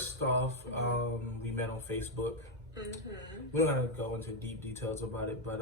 first off, we met on Facebook. We don't have to go into deep details about it, but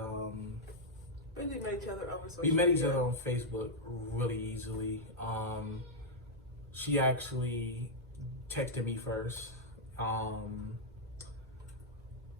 we met each other over social we met each media. other on Facebook really easily. She actually texted me first.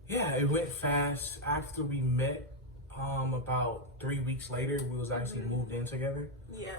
Yeah, it went fast. After we met, about 3 weeks later, we was actually moved in together. Yeah.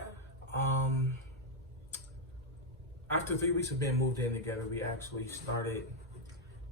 After 3 weeks of being moved in together, we actually started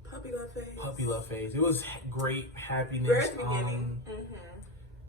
Puppy love phase. puppy love phase. It was great happiness. Very at the beginning.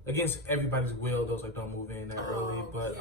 Against everybody's will, those like don't move in that early, but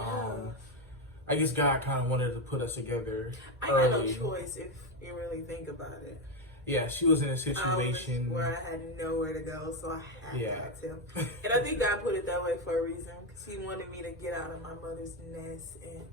I guess God kind of wanted to put us together early. I had no choice if you really think about it. Yeah, she was in a situation where I had nowhere to go, so I had to. And I think God put it that way for a reason, because He wanted me to get out of my mother's nest and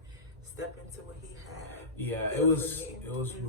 step into what He had. Yeah, it was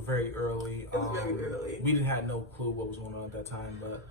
very early. It was very early. We didn't have no clue what was going on at that time, but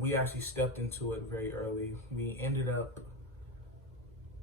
we actually stepped into it very early. We ended up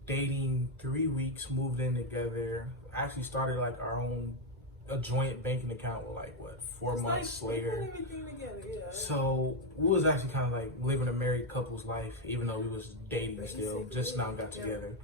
dating 3 weeks, moved in together. Actually started like a joint banking account with like 4 months later. Everything together, yeah. So we was actually kind of like living a married couple's life, even though we was dating still. Just now got together.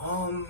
I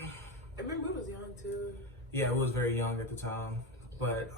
remember we was young too. Yeah, I was very young at the time. But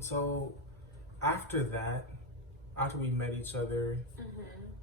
so after that, after we met each other,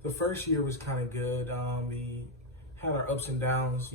the first year was kind of good. We had our ups and downs,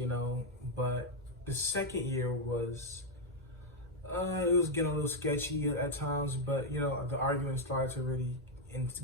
but the second year was it was getting a little sketchy at times, but the arguments started to really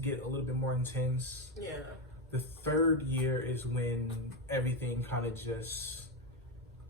get a little bit more intense. Yeah. The third year is when everything kind of just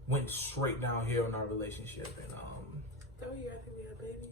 went straight downhill in our relationship, and third year, I think we had a baby.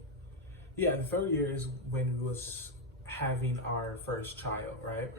yeah, the third year is when we was having our first child, right?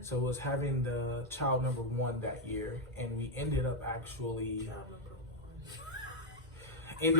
So it was having the child number 1 that year, and we ended up actually Child number 1.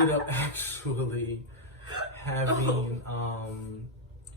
having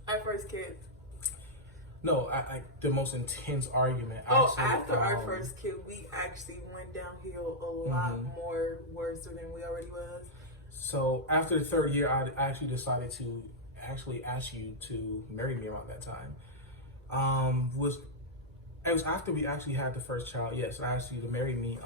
Our first kid. no, the most intense argument. After our first kid, we actually went downhill a lot more worse than we already was. So after the third year, I actually decided to actually ask you to marry me around that time. It was after we actually had the first child. Yes, I asked you to marry me.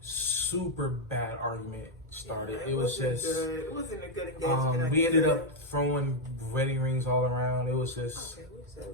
Super bad argument started. Yeah, it was just good. It wasn't a good engagement. we ended up throwing wedding rings all around. It was just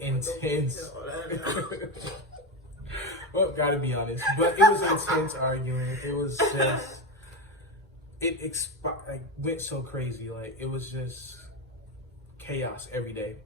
intense. Well, gotta be honest, but it was an intense argument. It was just went so crazy. Like it was just chaos every day.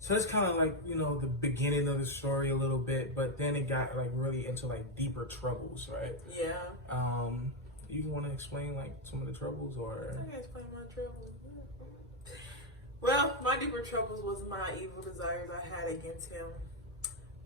So that's kind of like, the beginning of the story a little bit, but then it got like really into like deeper troubles, right? Yeah. You want to explain like some of the troubles, or? I can explain my troubles. Well, my deeper troubles was my evil desires I had against him.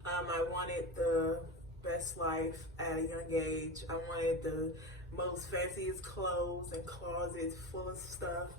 I wanted the best life at a young age. I wanted the most fanciest clothes and closets full of stuff.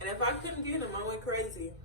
And if I couldn't get him, I went crazy.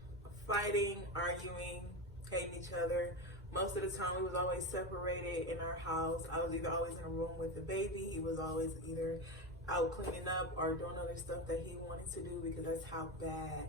Fighting, arguing, hating each other. Most of the time we was always separated in our house. I was either always in a room with the baby. He was always either out cleaning up or doing other stuff that he wanted to do, because that's how bad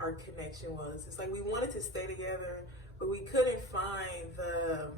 our connection was. It's like we wanted to stay together, but we couldn't find the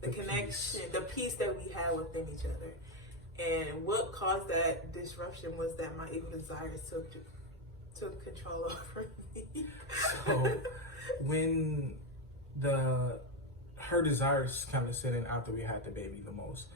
connection, the peace that we had within each other. And what caused that disruption was that my evil desires took control over me. So when her desires kind of set in after we had the baby the most.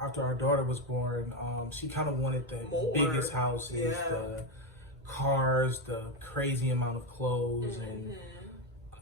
After our daughter was born, she kind of wanted the biggest houses, the cars, the crazy amount of clothes,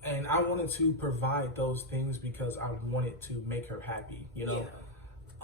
and I wanted to provide those things because I wanted to make her happy,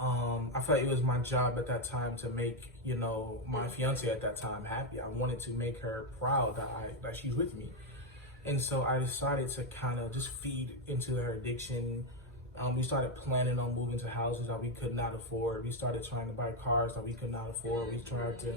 I felt like it was my job at that time to make, my fiance at that time happy. I wanted to make her proud that she's with me. And so I decided to kind of just feed into her addiction. We started planning on moving to houses that we could not afford. We started trying to buy cars that we could not afford. We tried to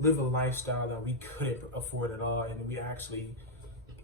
live a lifestyle that we couldn't afford at all. And we actually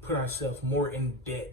put ourselves more in debt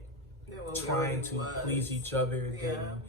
trying to please each other than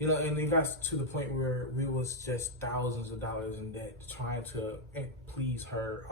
You know, and it got to the point where we was just thousands of dollars in debt trying to please her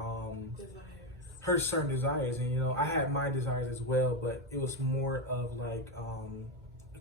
her certain desires. And you know, I had my desires as well, but it was more of like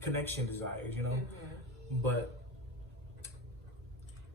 connection desires, you know. But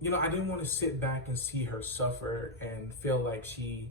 you know, I didn't want to sit back and see her suffer and feel like she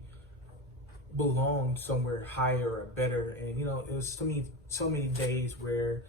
belonged somewhere higher or better. And you know, it was so many days where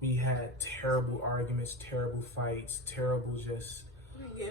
we had terrible arguments, terrible fights, terrible just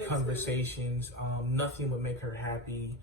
conversations. Nothing would make her happy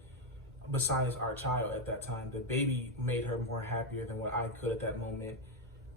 besides our child at that time. The baby made her more happier than what I could at that moment.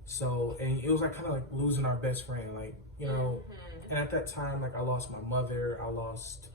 So, and it was like kind of like losing our best friend, like, you know. And at that time, like, I lost my mother, I lost,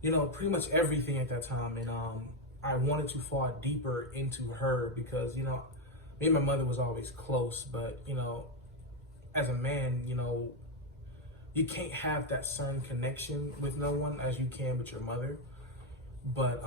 you know, pretty much everything at that time. And I wanted to fall deeper into her because, you know, me and my mother was always close, but, you know, as a man, you know, you can't have that certain connection with no one as you can with your mother. But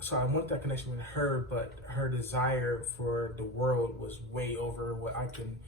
so I wanted that connection with her, but her desire for the world was way over what I can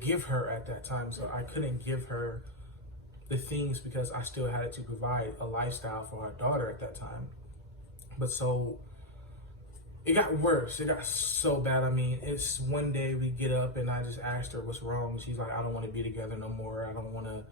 give her at that time. So I couldn't give her the things because I still had to provide a lifestyle for our daughter at that time. But so it got worse. It got so bad. I mean, it's one day we get up and I just asked her what's wrong. She's like, I don't want to be together no more. I don't want to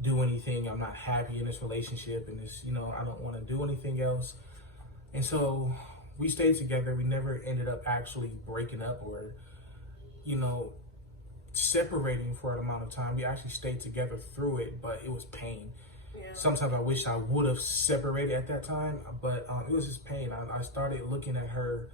do anything. I'm not happy in this relationship, and this, you know, I don't want to do anything else. And so we stayed together. We never ended up actually breaking up or, you know, separating for an amount of time. We actually stayed together through it, but it was pain. Yeah. Sometimes I wish I would have separated at that time, but it was just pain. I started looking at her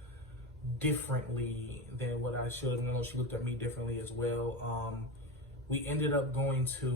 differently than what I should. And I know she looked at me differently as well. We ended up going to,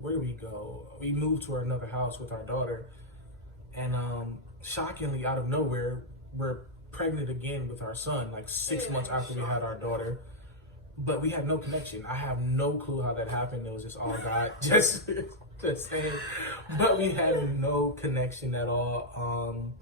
where did we go? We moved to another house with our daughter. And shockingly, out of nowhere, we're pregnant again with our son, like 6 months after we had our daughter. But we had no connection. I have no clue how that happened. It was just all God, just saying. But we had no connection at all.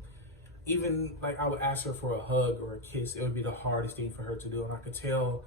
Even like I would ask her for a hug or a kiss, it would be the hardest thing for her to do. And I could tell,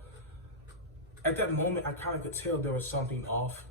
at that moment, I kind of could tell there was something off.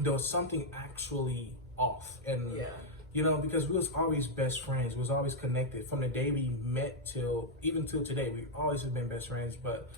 There was something actually off. And you know, because we was always best friends. We was always connected. From the day we met till today, we always have been best friends. But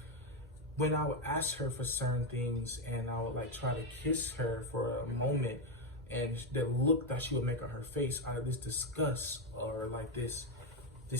when I would ask her for certain things and I would like try to kiss her for a moment, and the look that she would make on her face, this disgust or like this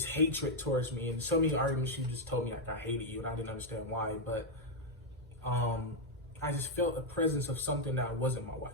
hatred towards me. And so many arguments she just told me like I hated you and I didn't understand why. But I just felt a presence of something that wasn't my wife.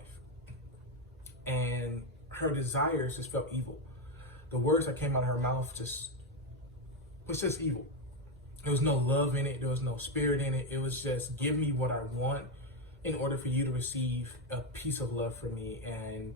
And her desires just felt evil. The words that came out of her mouth was just evil. There was no love in it. There was no spirit in it. It was just, give me what I want in order for you to receive a piece of love from me. And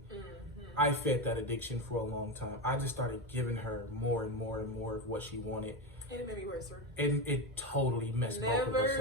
I fed that addiction for a long time. I just started giving her more and more and more of what she wanted. And it made me worse. And it totally messed both of us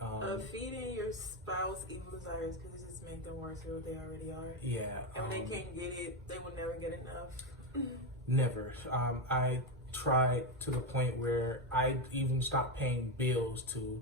up. Feeding your spouse evil desires, because it just make them worse than what they already are. Yeah. And when they can't get it, they will never get enough. Never. I tried to the point where I even stopped paying bills to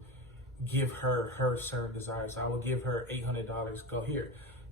give her certain desires. I would give her $800.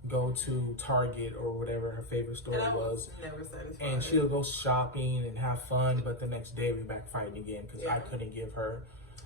Go to Target or whatever her favorite store was. Never satisfied. And she'll go shopping and have fun, but the next day we're back fighting again because I couldn't give her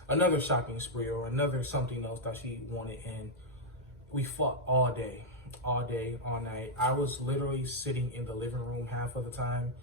another shopping spree or another something else that she wanted. And we fought all day, all night. I was literally sitting in the living room half of the time.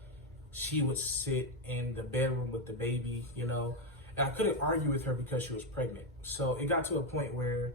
She would sit in the bedroom with the baby, you know, and I couldn't argue with her because she was pregnant. So it got to a point where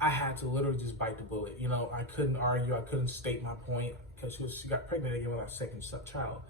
I had to literally just bite the bullet. You know, I couldn't argue. I couldn't state my point because she got pregnant again with our second child.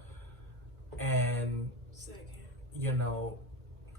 And, you know,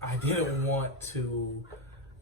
I didn't want to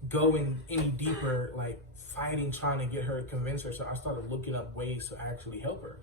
go in any deeper, like fighting, trying to get her to convince her. So I started looking up ways to actually help her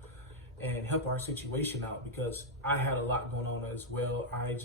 and help our situation out because I had a lot going on as well. I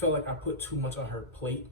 felt like I put too much on her plate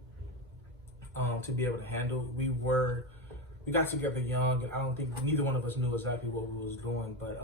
to be able to handle. We got together young, and I don't think neither one of us knew exactly what we was doing, but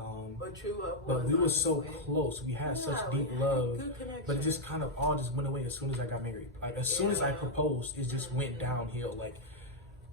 we were so close. We had such deep love, but it just kind of all just went away as soon as I got married. Like as soon as I proposed, it just went downhill. Like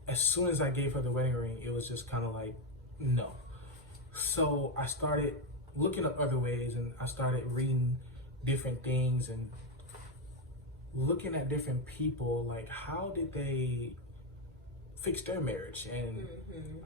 as soon as I gave her the wedding ring, it was just kind of like, no. So I started looking up other ways, and I started reading different things and looking at different people, like how did they fix their marriage. And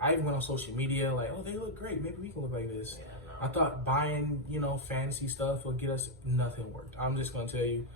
I even went on social media like, oh, they look great, maybe we can look like this. I thought buying, fancy stuff would get us. Nothing worked. I'm just gonna tell you,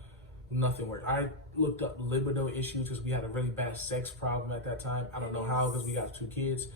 nothing worked. I looked up libido issues because we had a really bad sex problem at that time. I don't know how, because we got 2 kids,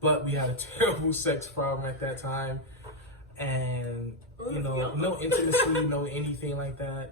but we had a terrible sex problem at that time. And no intimacy, no anything like that.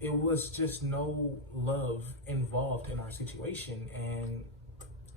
It was just no love involved in our situation, and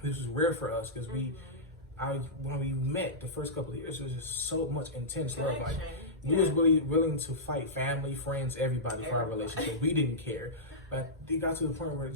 this was rare for us because when we met the first couple of years, it was just so much intense love. Like we was really willing to fight family, friends, everybody for our relationship. We didn't care, but it got to the point where we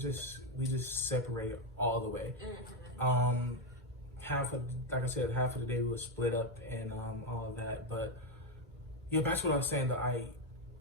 just separated all the way. Half of the day we were split up and all of that. But yeah, back to what I was saying, though, I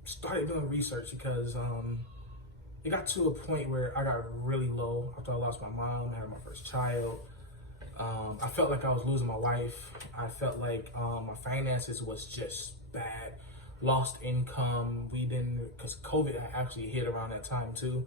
started doing research because it got to a point where I got really low after I lost my mom, I had my first child. I felt like I was losing my life. I felt like my finances was just bad. Lost income. Because COVID had actually hit around that time too.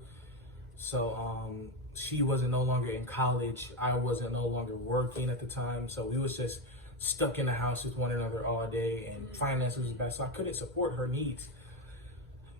So she wasn't no longer in college. I wasn't no longer working at the time. So we was just stuck in the house with one another all day, and finances was bad. So I couldn't support her needs.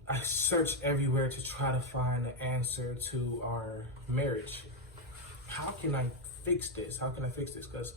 I searched everywhere to try to find an answer to our marriage. How can I fix this? Because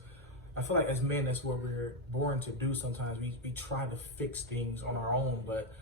I feel like as men, that's what we're born to do sometimes. We try to fix things on our own, but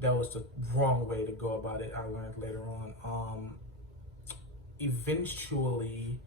that was the wrong way to go about it, I learned later on. Eventually,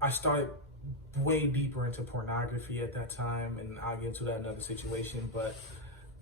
I started way deeper into pornography at that time, and I'll get into that in another situation, but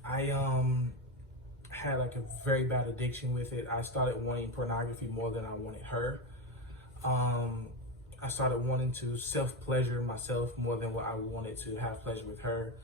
I had like a very bad addiction with it. I started wanting pornography more than I wanted her. I started wanting to self-pleasure myself more than what I wanted to have pleasure with her.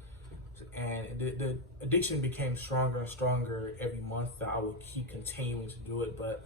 And the addiction became stronger and stronger every month that I would keep continuing to do it. But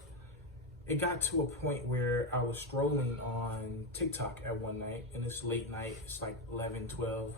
it got to a point where I was scrolling on TikTok at one night, and it's late night, it's like 11, 12.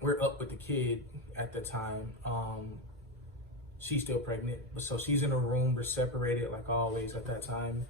We're up with the kid at the time. She's still pregnant, but so she's in a room, we're separated like always at that time.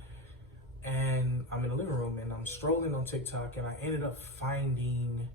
And I'm in the living room and I'm strolling on TikTok, and I ended up finding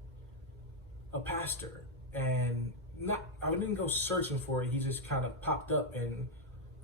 a pastor. And I didn't go searching for it, he just kind of popped up, and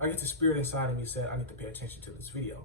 I guess the spirit inside of me said, I need to pay attention to this video.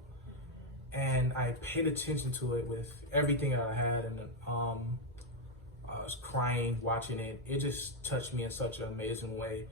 And I paid attention to it with everything that I had, and I was crying watching it. It just touched me in such an amazing way.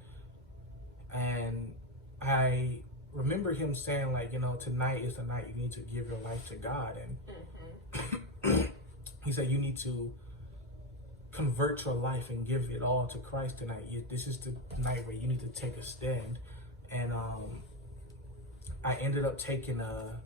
And I remember him saying, like, tonight is the night you need to give your life to God. And he said, you need to convert your life and give it all to Christ tonight. This is the night where you need to take a stand. And I ended up taking a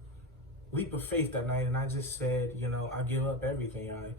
leap of faith that night, and I just said, I give up everything. I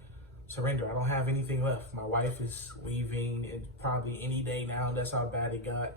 surrender. I don't have anything left. My wife is leaving, and probably any day now. That's how bad it got.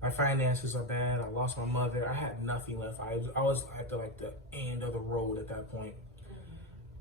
My finances are bad. I lost my mother. I had nothing left. I was at the end of the road at that point.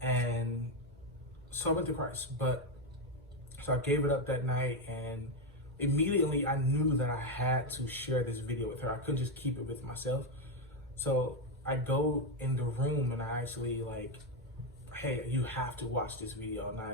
And so I went to Christ. So I gave it up that night, and immediately I knew that I had to share this video with her. I couldn't just keep it with myself. So I go in the room and I actually hey, you have to watch this video. And I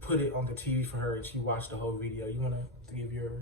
put it on the TV for her, and she watched the whole video. You want to give your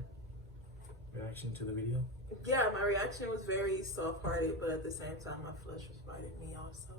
reaction to the video? Yeah, my reaction was very soft-hearted, but at the same time, my flesh was fighting me also.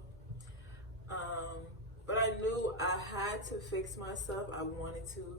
But I knew I had to fix myself. I wanted to,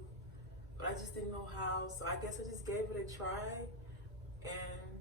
but I just didn't know how. So I guess I just gave it a try, and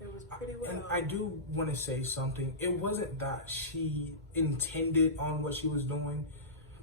it was pretty well. And I do want to say something. It wasn't that she intended on what she was doing,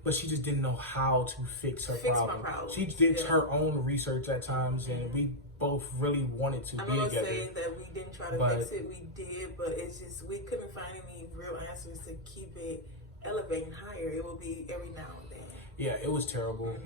but she just didn't know how to fix her problem. My problem. She did her own research at times, and we both really wanted to be together. I'm not saying that we didn't try to fix it. We did, but it's just we couldn't find any real answers to keep it elevating higher. It would be every now and then. Yeah, it was terrible.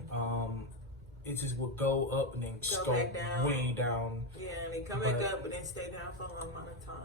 It just would go up and then go down. Way down. Yeah, and then come back up, but then stay down for a long amount of time.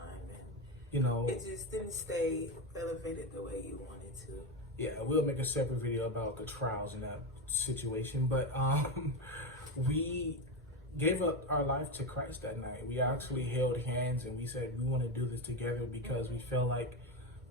And it just didn't stay elevated the way you wanted to. Yeah, we'll make a separate video about the trials in that situation. But we gave up our life to Christ that night. We actually held hands and we said we want to do this together because we felt like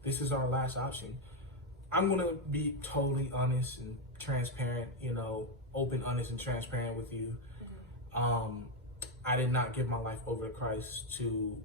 this is our last option. I'm going to be totally honest and transparent, you know, open, honest, and transparent with you. I did not give my life over to Christ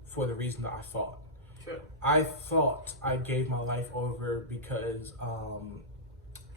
for the reason that I thought. Sure. I thought I gave my life over because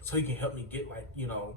so he can help me get, like, you know,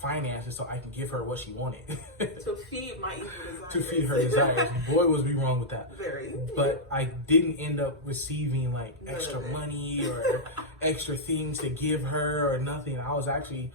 finances so I can give her what she wanted. To feed my evil desires. To feed her desires. Boy, was we wrong with that. Very. But I didn't end up receiving like extra money or extra things to give her or nothing. I was actually,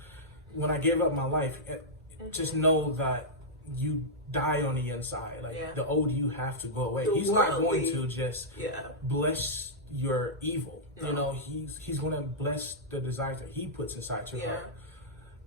when I gave up my life, just know that you die on the inside. Like the old you have to go away. He's not going to just bless your evil. No. You know, he's going to bless the desires that he puts inside your heart.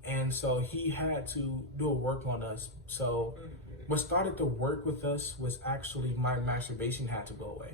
And so he had to do a work on us. So what started to work with us was actually my masturbation had to go away.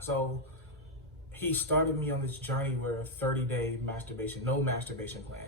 So he started me on this journey where a 30-day masturbation, no masturbation plan,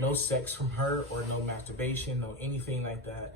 no sex from her or no masturbation, no anything like that.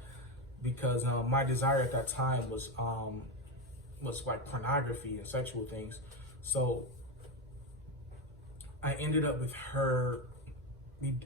Because my desire at that time was like pornography and sexual things. So I ended up with her.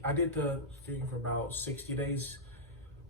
I did the thing for about 60 days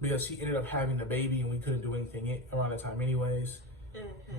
because she ended up having a baby and we couldn't do anything around that time anyways.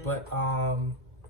But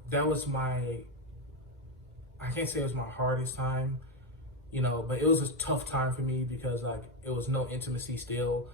that was I can't say it was my hardest time, you know, but it was a tough time for me because like it was no intimacy still.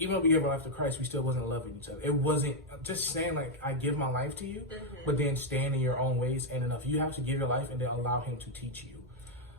Even though we gave our life to Christ, we still wasn't loving each other. It wasn't just saying like, I give my life to you, but then stand in your own ways ain't enough. You have to give your life and then allow him to teach you.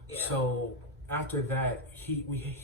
Yeah. So after that, we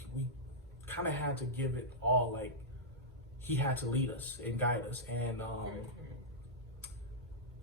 kind of had to give it all. Like he had to lead us and guide us. And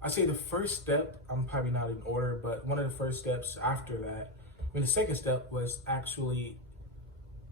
I say the first step, I'm probably not in order, but one of the first steps after that, the second step was actually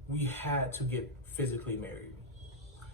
we had to get physically married.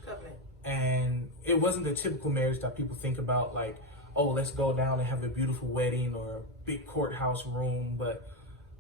Covenant. And it wasn't the typical marriage that people think about, like, oh, let's go down and have a beautiful wedding or a big courthouse room. But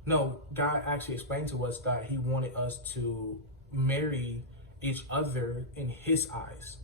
no, God actually explained to us that he wanted us to marry each other in his eyes.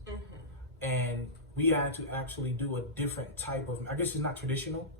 And we had to actually do a different type of, I guess it's not traditional,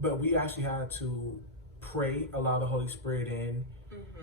but we actually had to pray, allow the Holy Spirit in.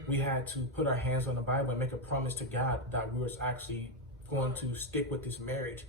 We had to put our hands on the Bible and make a promise to God that we was actually going to stick with this marriage.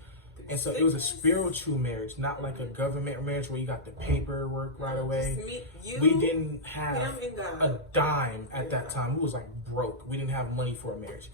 And so it was a spiritual marriage, not like a government marriage where you got the paperwork right away. We didn't have a dime at that time. We was like broke. We didn't have money for a marriage.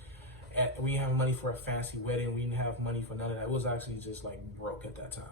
We didn't have money for a fancy wedding. We didn't have money for none of that. It was actually just like broke at that time.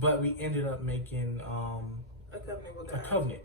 But we ended up making a covenant.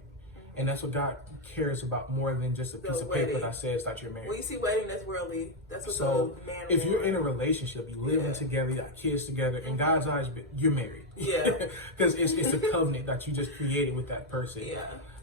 And that's what God cares about more than just a piece of paper that says that you're married. When you see wedding, that's worldly. That's what so the man if you're in a relationship, you living together, you got kids together, in God's eyes, you're married. Because it's a covenant that you just created with that person.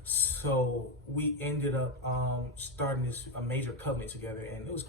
So we ended up starting a major covenant together, and it was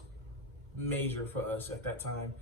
major for us at that time.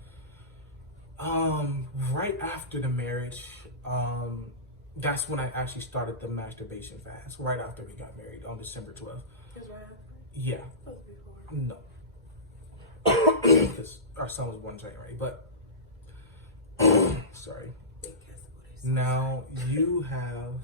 Right after the marriage, that's when I actually started the masturbation fast, right after we got married on December 12th. Yeah. No. Because our son was born in January, but sorry. Now you have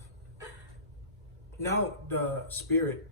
the Spirit.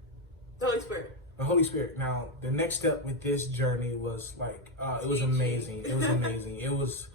The Holy Spirit. The Holy Spirit. Now the next step with this journey was like it was amazing. It was amazing. It was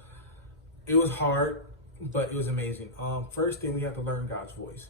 hard. But it was amazing. First thing, we have to learn God's voice.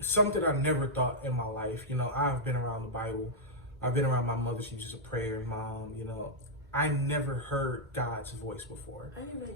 Something I never thought in my life. You know, I've been around the Bible. I've been around my mother. She was just a prayer mom. You know, I never heard God's voice before.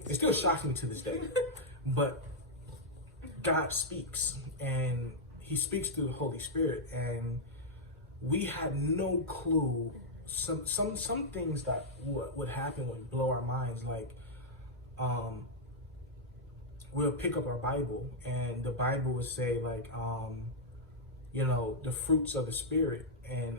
It still shocks me to this day. But God speaks, and he speaks through the Holy Spirit. And we had no clue. Some things that would happen would blow our minds. Like, we'll pick up our Bible and the Bible would say like, you know, the fruits of the Spirit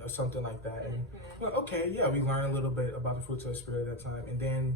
or something like that. And well, okay, yeah, we learned a little bit about the fruits of the Spirit at that time. And then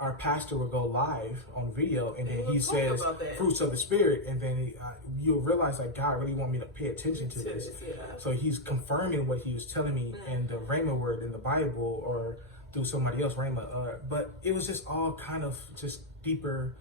our pastor would go live on video, and then he talk says about that. fruits of the spirit, and then you'll realize like God really want me to pay attention to this. Yeah. So he's confirming what he was telling me in the Rhema word in the Bible or through somebody else, Rhema. But it was just all kind of just deeper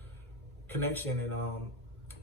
connection. And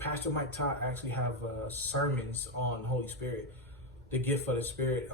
Pastor Mike Todd actually have sermons on Holy Spirit, the gift of the Spirit.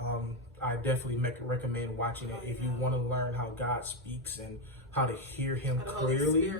I definitely recommend watching it if you want to learn how God speaks and how to hear him clearly.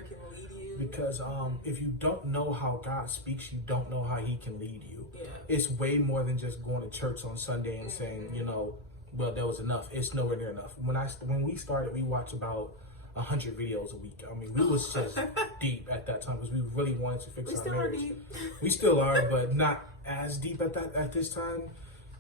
Because if you don't know how God speaks, you don't know how he can lead you. Yeah. It's way more than just going to church on Sunday and saying, you know, well, that was enough. It's nowhere near enough. When we started, we watched about 100 videos a week. I mean, we was just deep at that time because we really wanted to fix our marriage. We still are, but not as deep at this time,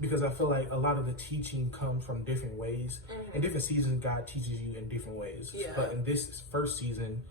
because I feel like a lot of the teaching comes from different ways. In different seasons, God teaches you in different ways. Yeah. But in this first season,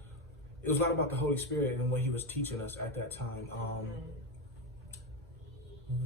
it was a lot about the Holy Spirit and what he was teaching us at that time.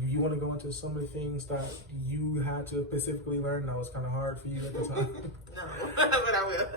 You want to go into some of the things that you had to specifically learn that was kind of hard for you at the time? No, but I will.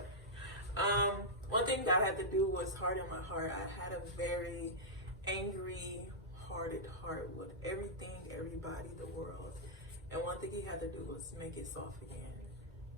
One thing that I had to do was harden my heart. I had a very angry, hearted heart with everything, everybody, the world. And one thing he had to do was make it soft again.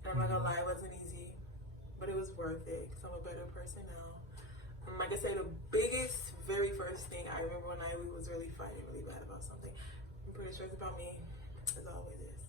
And I'm not gonna lie, it wasn't easy, but it was worth it because I'm a better person now. Like I said, the biggest, very first thing I remember when we was really fighting really bad about something. I'm pretty sure it's about me, as always is.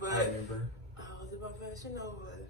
But I remember. Oh, it was about Fashion Nova.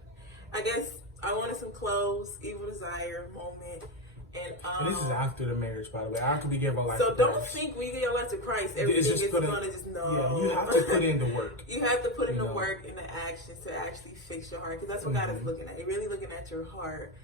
I guess I wanted some clothes, Evil Desire moment. And this is after the marriage, by the way. After we gave our life so to Christ. don't think we give your life to Christ, everything is going to just know. Yeah, you have to put in the work. You have to put in the work and the actions to actually fix your heart, because that's what God is looking at. He's really looking at your heart,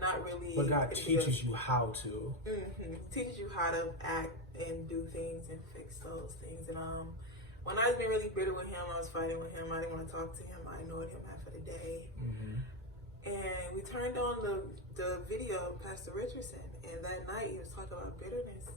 not really. But God teaches you how to. Teaches you how to act and do things and fix those things. And when I was being really bitter with him, I was fighting with him. I didn't want to talk to him. I ignored him half of the day. And we turned on the video of Pastor Richardson, and that night he was talking about bitterness.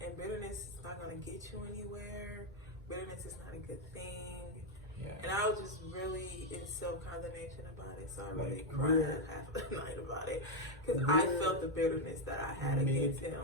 And bitterness is not going to get you anywhere. Bitterness is not a good thing. Yeah. And I was just really in self-condemnation about it. So I really cried half of the night about it. Because I felt the bitterness that I had against him.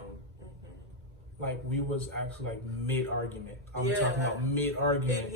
Like, we was actually like mid-argument. I'm talking about mid-argument.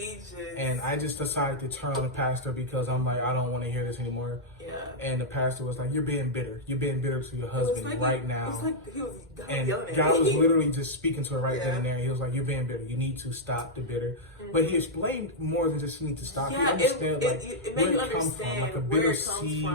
And I just decided to turn on the pastor because I'm like, I don't want to hear this anymore. Yeah. And the pastor was like, you're being bitter. You're being bitter to your husband right now. It's like he was yelling at God was literally just speaking to her right then and there. He was like, you're being bitter. You need to stop the bitter. But he explained more than just you need to stop. Yeah, it made you understand like a bitter seed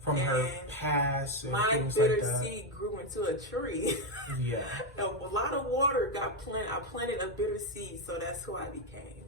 from her past. And my things bitter like that. seed grew into a tree. Yeah. A lot of water got planted. I planted a bitter seed, so that's who I became.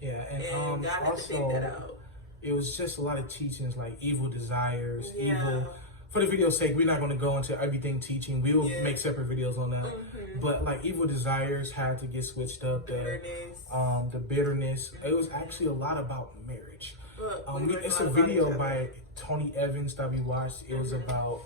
Yeah, and God had to take that out. It was just a lot of teachings like evil desires, evil. For the video's sake, we're not going to go into everything teaching. We will make separate videos on that. But like evil desires had to get switched up. The bitterness. It was actually a lot about marriage. It's a video by Tony Evans that we watched. It was about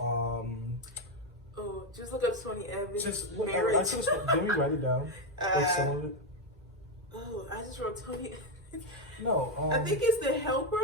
just look up Tony Evans. Marriage. Let me write it down. Like some of it. I just wrote Tony. No, I think it's The Helper.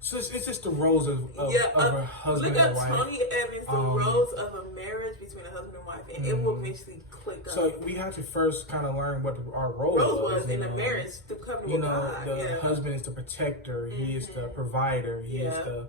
So it's just the roles of a husband and wife. Look up Tony Evans, the roles of a marriage between a husband and wife, and it will eventually click up. So we have to first kind of learn what our role was in the marriage to come to God. The husband is the protector. He is the provider. He is the,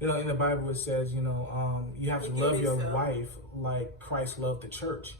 in the Bible it says, you have to love your wife like Christ loved the church,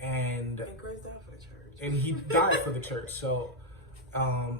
and Christ died for the church, and he died for the church. So.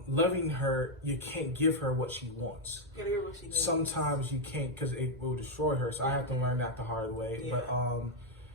Loving her, you can't give her what she wants. Sometimes you can't because it will destroy her. So I have to learn that the hard way. Yeah. But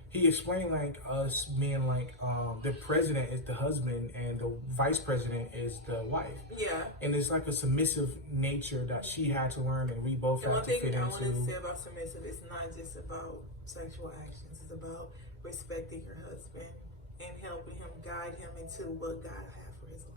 he explained like us being like the president is the husband and the vice president is the wife. Yeah. And it's like a submissive nature that she had to learn and we both had to fit into. One thing I want to say about submissive, it's not just about sexual actions. It's about respecting your husband and helping him, guide him into what God has for his life.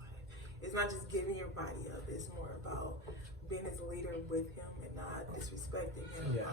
It's not just giving your body up. It's more about being his leader with him and not disrespecting him. Yeah.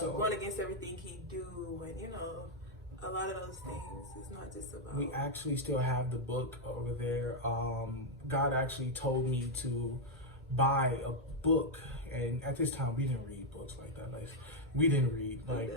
Going against everything he do, and a lot of those things. It's not just about. We actually still have the book over there. God actually told me to buy a book, and at this time we didn't read books. books like that. Like, we didn't read. Like,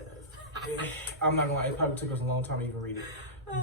I'm not gonna lie, it probably took us a long time to even read it.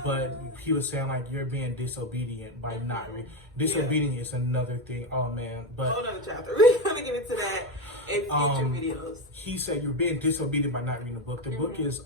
But he was saying, like, you're being disobedient by not reading. Disobedient is another thing. Oh, man. But whole other chapter. We're going to get into that in future videos. He said you're being disobedient by not reading the book. The book is...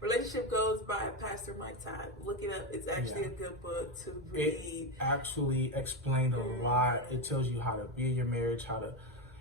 Relationship Goals by Pastor Mike Todd. Look it up. It's actually a good book to read. It actually explained a lot. It tells you how to be in your marriage,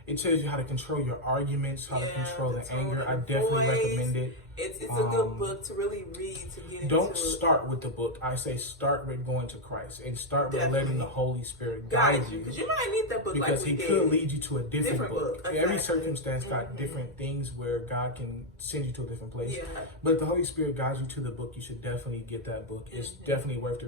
it tells you how to control your arguments, how to control the anger. I definitely recommend it. It's a good book to really read, to get into. Don't start with the book. I say start with going to Christ and start with letting the Holy Spirit guide you. Because you might need that book. Because he could lead you to a different book. Exactly. Every circumstance got different things where God can send you to a different place. Yeah. But if the Holy Spirit guides you to the book, you should definitely get that book. It's definitely worth to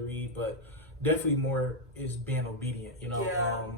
read, but definitely more is being obedient, you know.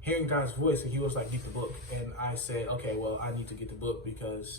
Hearing God's voice, and he was like, get the book. And I said, okay, well, I need to get the book because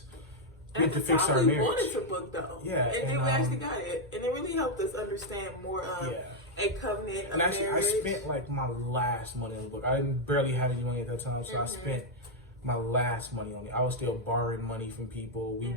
we have to fix our marriage. We wanted the book, though. Yeah. And then we actually got it. And it really helped us understand more of a covenant, and actually, marriage. I spent like my last money on the book. I barely had any money at that time, so I spent my last money on it. I was still borrowing money from people. We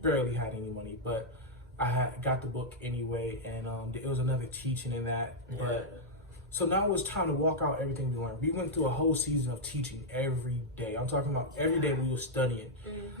barely had any money, but I got the book anyway, and it was another teaching in that. But so now it was time to walk out everything we learned. We went through a whole season of teaching every day. I'm talking about every day we were studying.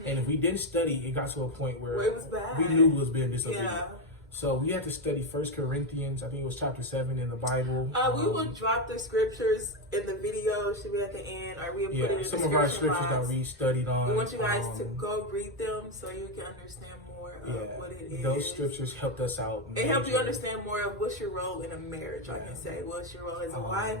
And if we didn't study, it got to a point where it was bad. We knew we was being disobedient. So we had to study 1 Corinthians, I think it was chapter 7 in the Bible. We will drop the scriptures in the video, should be at the end, or we will put it in the some of our scriptures box. that we studied on. We want you guys to go read them so you can understand more of what it is. Those scriptures helped us out. It helped you understand more of what's your role in a marriage, I can say. What's your role as a wife,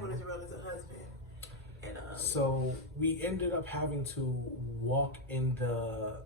what is your role as a husband? And so we ended up having to walk in the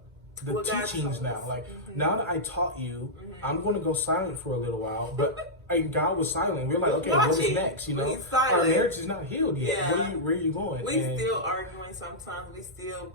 teachings now. Like, now that I taught you, I'm going to go silent for a little while, but God was silent. We're like, okay, what is next? You know, our marriage is not healed yet. Where are you going? We still arguing sometimes. We still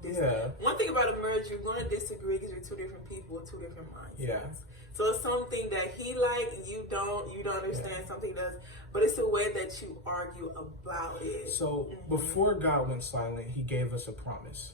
One thing about a marriage, you're going to disagree because you're two different people with two different mindsets. So it's something that he like, you don't understand, something does, but it's the way that you argue about it. So before God went silent, he gave us a promise.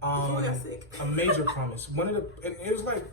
Before we got sick. A major promise. And it was like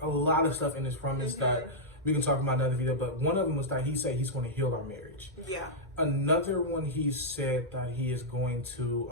a lot of stuff in this promise that we can talk about in another video, but one of them was that he said he's going to heal our marriage. Yeah. Another one, he said that he is going to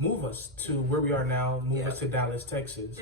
move us to where we are now, move us to Dallas, Texas.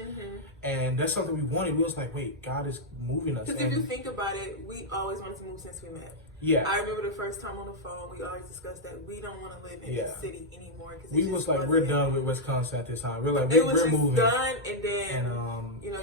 And that's something we wanted. We was like, wait, God is moving us. Because if you think about it, we always wanted to move since we met. Yeah. I remember the first time on the phone, we always discussed that we don't want to live in this city anymore. We was like, we're done with Wisconsin at this time. We're like, we're moving. Done, and then,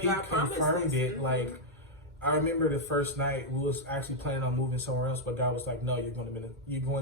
he God confirmed it. Like, I remember the first night we was actually planning on moving somewhere else, but God was like, no, you're going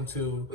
to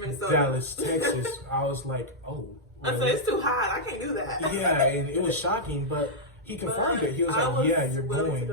Minnesota. Dallas, Texas. I was like, oh. Really? So it's too hot. I can't do that. Yeah, and it was shocking, but he confirmed it. He was like, yeah, you're going.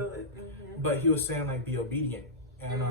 But he was saying, like, be obedient. And,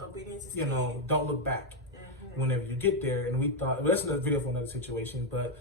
obedience is don't look back whenever you get there. And we thought, well, that's another video for another situation, but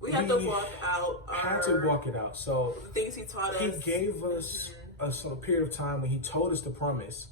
we had to walk out. Had to walk it out. So the things he taught us. He gave us a period of time when he told us the promise.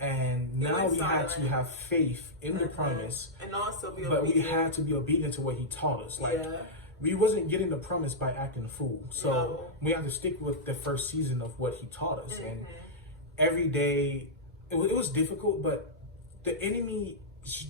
And now we had to have faith in the promise. And also be obedient. But we had to be obedient to what he taught us. Like, we wasn't getting the promise by acting a fool. So we had to stick with the first season of what he taught us. And every day, it was difficult, but the enemy's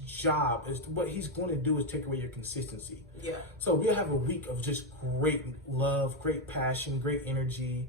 job is what he's going to do is take away your consistency. Yeah. So we'll have a week of just great love, great passion, great energy.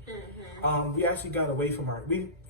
We actually got away from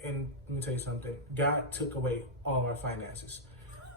and let me tell you something. God took away all our finances.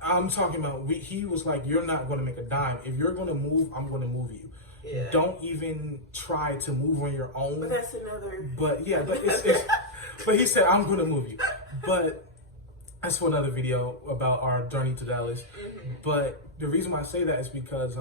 I'm talking about, he was like, you're not going to make a dime. If you're going to move, I'm going to move you. Yeah. Don't even try to move on your own. But that's another. But yeah, but but he said, I'm going to move you. But that's for another video about our journey to Dallas. But the reason why I say that is because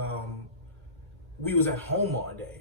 we was at home all day.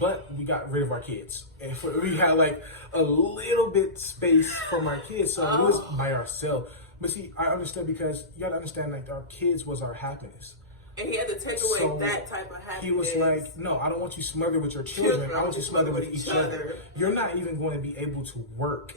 But we got rid of our kids. And we had like a little bit space from our kids. So it was by ourselves. But see, I understand because you got to understand, like, our kids was our happiness. And he had to take away that type of happiness. He was like, no, I don't want you smothered with your children. I want you smothered with each other. You're not even going to be able to work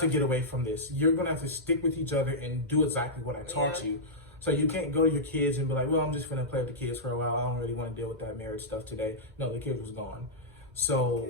to get away from this. You're going to have to stick with each other and do exactly what I taught you. So you can't go to your kids and be like, well, I'm just gonna play with the kids for a while. I don't really want to deal with that marriage stuff today. No, the kid was gone. So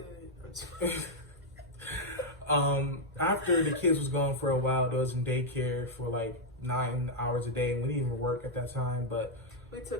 after the kids was gone for a while, I was in daycare for like 9 hours a day, and we didn't even work at that time, but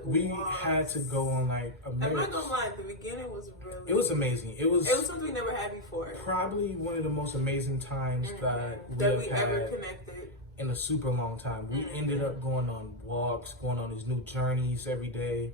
we had to go on like a marriage. I'm not gonna lie, the beginning was really... It was amazing. It was something we never had before. Probably one of the most amazing times that we ever connected in a super long time. We ended up going on walks, going on these new journeys every day.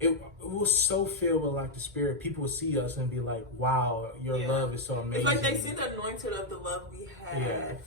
It was so filled with like the Spirit. People would see us and be like, wow, your love is so amazing. It's like they see the anointing of the love we had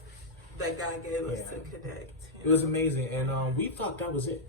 that God gave us to connect. It was amazing. And we thought that was it.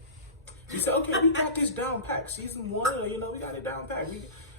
We said, okay, we got this down pat. Season 1, we got it down pat.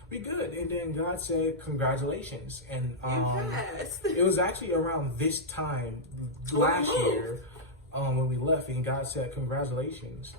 We good. And then God said, congratulations. And it was actually around this time last year when we left, and God said, congratulations.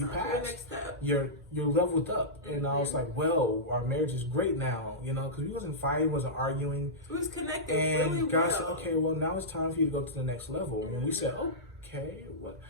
You passed. You're leveled up. And I was like, well, our marriage is great now, because we wasn't fighting, wasn't arguing. We was connected. And really God said, okay, well, now it's time for you to go to the next level. And we said, okay, what?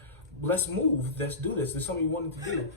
Let's move. Let's do this. There's something we wanted to do.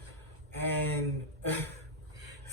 And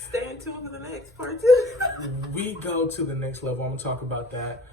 stay tuned for the next part 2. We go to the next level. I'm going to talk about that.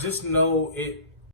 Just know it